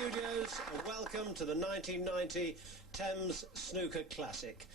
studios and welcome to the 1990 Thames Snooker Classic.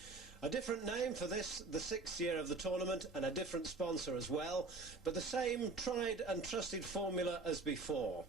A different name for this, the 6th year of the tournament, and a different sponsor as well, but the same tried and trusted formula as before.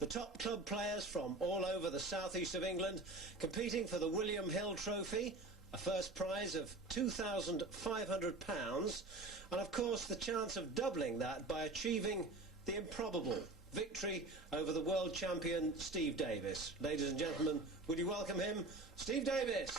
The top club players from all over the southeast of England competing for the William Hill Trophy, a first prize of £2,500, and of course the chance of doubling that by achieving the improbable victory over the world champion Steve Davis. Ladies and gentlemen, would you welcome him, Steve Davis?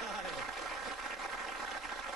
Hi.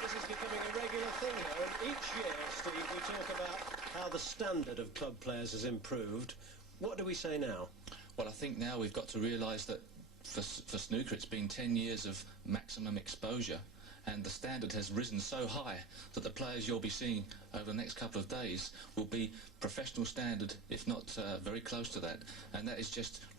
This is becoming a regular thing here, and each year, Steve, we talk about how the standard of club players has improved. What do we say now? Well, I think now we've got to realise that for snooker it's been 10 years of maximum exposure, and the standard has risen so high that the players you'll be seeing over the next couple of days will be professional standard, if not very close to that, and that is just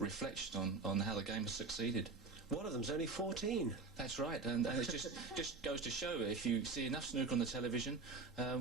reflection on how the game has succeeded. One of them's only 14. That's right, and it just goes to show, if you see enough snooker on the television,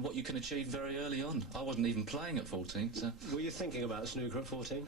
what you can achieve very early on. I wasn't even playing at 14, so... Were you thinking about snooker at 14?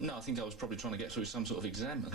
No, I think I was probably trying to get through some sort of exam.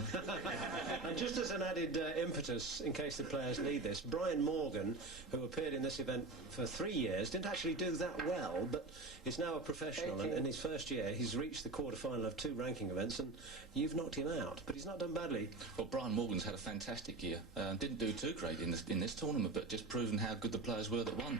And just as an added impetus, in case the players need this, Brian Morgan, who appeared in this event for 3 years, didn't actually do that well, but is now a professional, and in his first year he's reached the quarter-final of 2 ranking events, and you've knocked him out, but he's not done badly. Well, Brian Morgan's had a fantastic year. Didn't do too great in this tournament, but just proven how good the players were that won.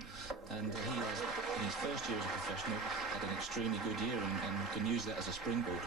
And he has, in his first year as a professional, had an extremely good year and can use that as a springboard.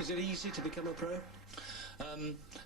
Is it easy to become a pro?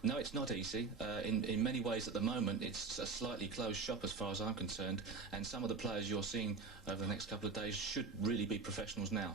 No, it's not easy. In many ways at the moment it's a slightly closed shop as far as I'm concerned, and some of the players you're seeing over the next couple of days should really be professionals now,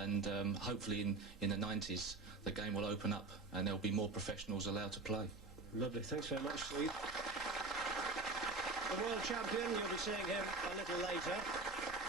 and hopefully in the 90s the game will open up and there'll be more professionals allowed to play. Lovely, thanks very much, Steve. The world champion, you'll be seeing him a little later.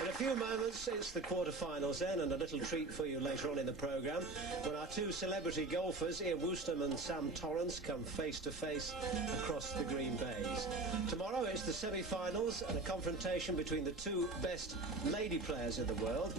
In a few moments, it's the quarter-finals then, and a little treat for you later on in the programme, when our 2 celebrity golfers, Ian Woosnam and Sam Torrance, come face-to-face across the green bays. Tomorrow it's the semi-finals and a confrontation between the 2 best lady players in the world.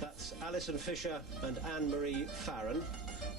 That's Alison Fisher and Anne-Marie Farron.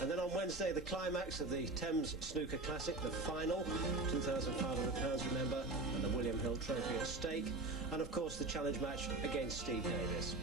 And then on Wednesday, the climax of the Thames Snooker Classic, the final, £2,500, remember, and the William Hill Trophy at stake, and of course the challenge match against Steve Davis.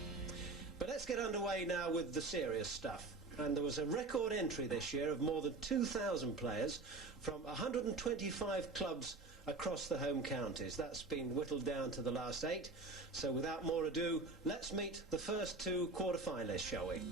But let's get underway now with the serious stuff. And there was a record entry this year of more than 2,000 players from 125 clubs across the home counties. That's been whittled down to the last 8. So without more ado, let's meet the first 2 quarter-finalists, shall we?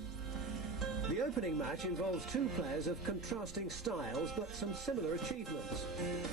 The opening match involves 2 players of contrasting styles but some similar achievements.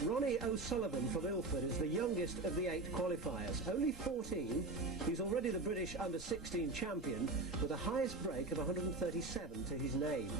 Ronnie O'Sullivan from Ilford is the youngest of the 8 qualifiers. Only 14, he's already the British under-16 champion with the highest break of 137 to his name.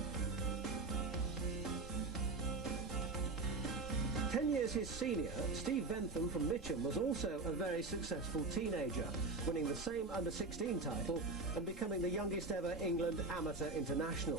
10 years his senior, Steve Bentham from Mitcham was also a very successful teenager, winning the same under-16 title and becoming the youngest ever England amateur international.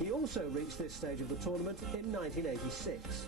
He also reached this stage of the tournament in 1986.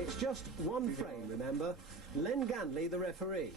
It's just 1 frame, remember. Len Ganley, the referee.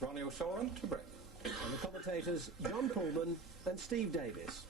Ronnie O'Sullivan to break. And the commentators, John Pullman and Steve Davis.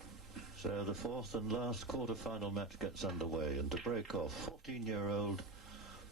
So the 4th and last quarter-final match gets underway, and to break off, 14-year-old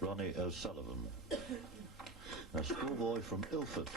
Ronnie O'Sullivan, a schoolboy from Ilford.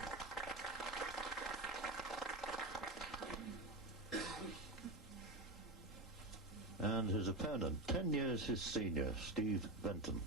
And his opponent, 10 years his senior, Steve Bentham.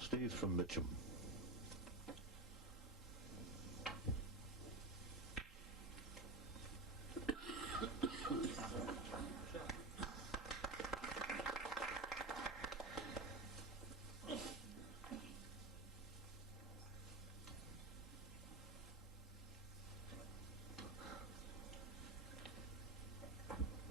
Steve from Mitcham.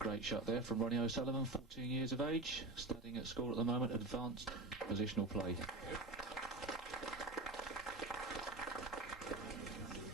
Great shot there from Ronnie O'Sullivan, 14 years of age, studying at school at the moment, advanced positional play.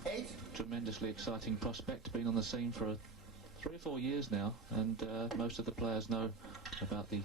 8. Tremendously exciting prospect, been on the scene for 3 or 4 years now, and most of the players know about the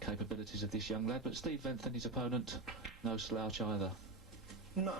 capabilities of this young lad, but Steve Bentham, his opponent, no slouch either. No.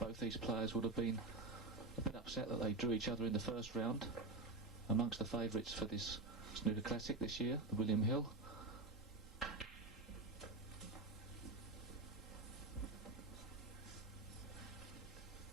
Both these players would have been a bit upset that they drew each other in the first round. Amongst the favourites for this snooker classic this year, the William Hill.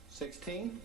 16.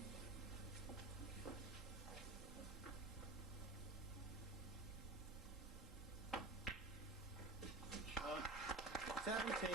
17.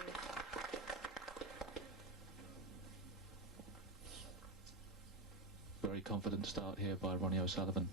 Very confident start here by Ronnie O'Sullivan.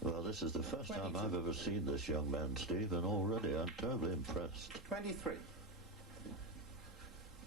Well, this is the first time I've ever seen this young man, Steve, and already I'm terribly impressed. 23.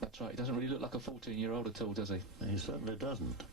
That's right, he doesn't really look like a 14-year-old at all, does he? He certainly doesn't.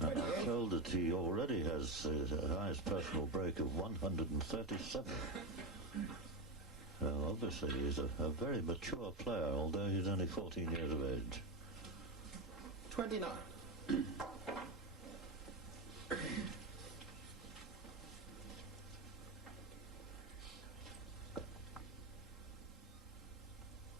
And I'm told that he already has the highest personal break of 137. Well, obviously he's a very mature player, although he's only 14 years of age. 29.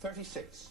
$36.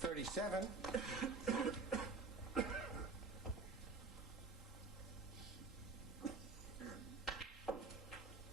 37.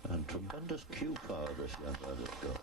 And tremendous cue power this young lad has got.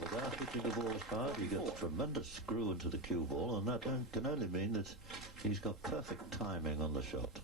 Without hitting the balls hard, he gets tremendous screw into the cue ball, and that can only mean that he's got perfect timing on the shot.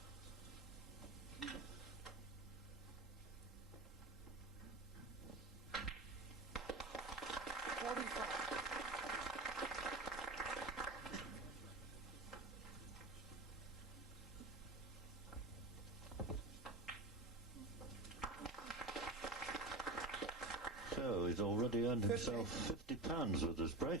So he's already earned himself £50 with this break.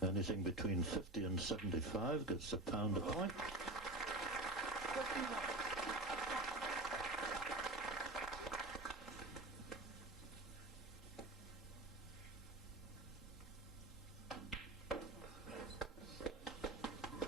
Anything between 50 and 75 gets a pound a point.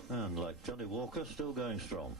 51. And like Johnny Walker, still going strong.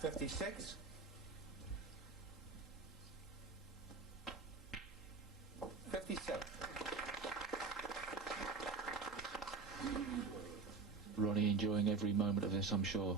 56. 57. Ronnie enjoying every moment of this, I'm sure.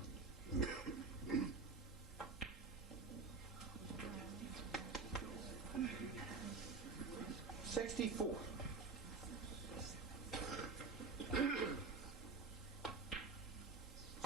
64.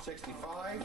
65.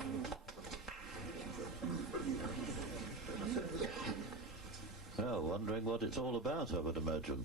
Well, wondering what it's all about, I would imagine.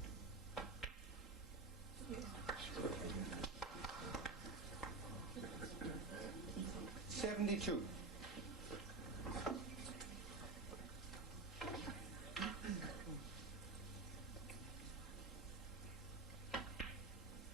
72.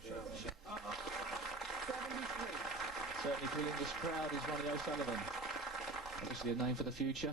73. Certainly feeling this crowd is Ronnie O'Sullivan. Obviously a name for the future.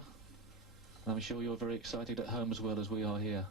I'm sure you're very excited at home as well as we are here.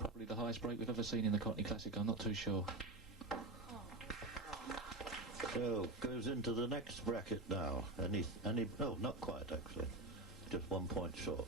Probably the highest break we've ever seen in the Cockney Classic, I'm not too sure. So, goes into the next bracket now. No, not quite actually. Just 1 point short.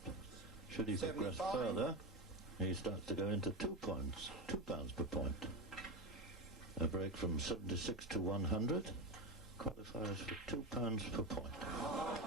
Should he progress 75. further, he starts to go into 2 points, £2 per point. A break from 76 to 100 qualifies for £2 per point. Well,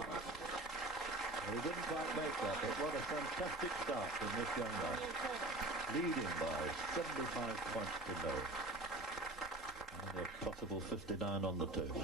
he didn't quite make that, but what a fantastic start from this young man. Leading by 75 points to nil. And a possible 59 on the table.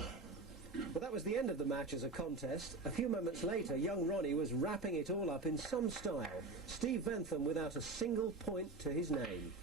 Well, that was the end of the match as a contest. A few moments later, young Ronnie was wrapping it all up in some style. Steve Bentham without a single point to his name.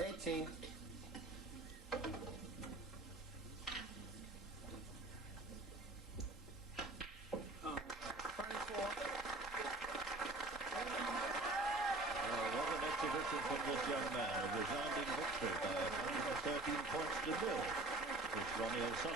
18. 24.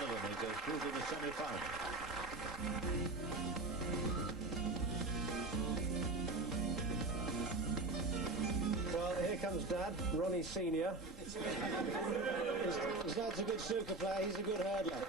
O'Sullivan, who goes through to the semi-final. Well, here comes Dad, Ronnie Senior. His dad's a good snooker player, he's a good hurdler.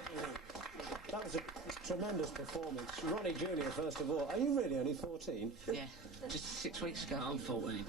That was a tremendous performance. Ronnie Junior, first of all. Are you really only 14? Yeah, just 6 weeks ago. I'm 14.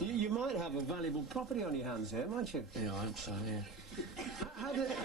You might have a valuable property on your hands here, might you? Yeah, I hope so, yeah.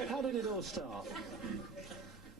How did it all start?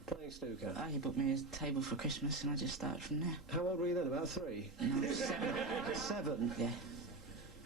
Playing snooker? He booked me a table for Christmas and I just started from there. How old were you then? About 3? No, 7. 7? Yeah.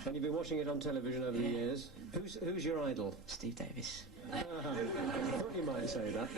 And you've been watching it on television over the years. Who's your idol? Steve Davis. I thought you might say that.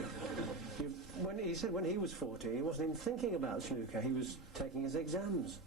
He said when he was 14, he wasn't even thinking about snooker. He was taking his exams.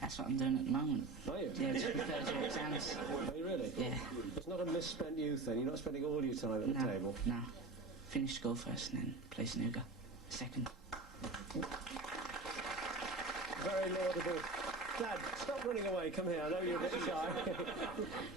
That's what I'm doing at the moment. Are you? Yeah, just prepared for exams. Are you really? Yeah. It's not a misspent youth then? You're not spending all your time at the table? No. Finish school first and then play snooker. Second. Very laudable. Dad, stop running away. Come here. I know you're a bit shy.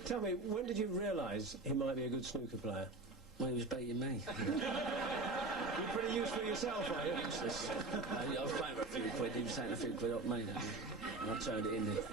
Tell me, when did you realise he might be a good snooker player? When he was beating me. You're pretty useful yourself, are you? I was playing for a few quid, he was taking a few quid off me, and I turned it in there.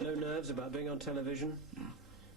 No nerves about being on television? No.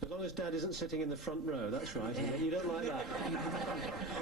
As long as Dad isn't sitting in the front row, that's right, isn't it? You don't like that?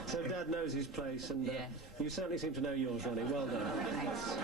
So Dad knows his place, and you certainly seem to know yours, Ronnie. Well done. Thanks.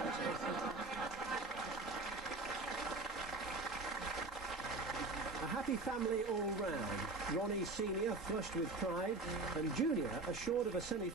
A happy family all round. Ronnie Senior flushed with pride, and Junior assured of a semi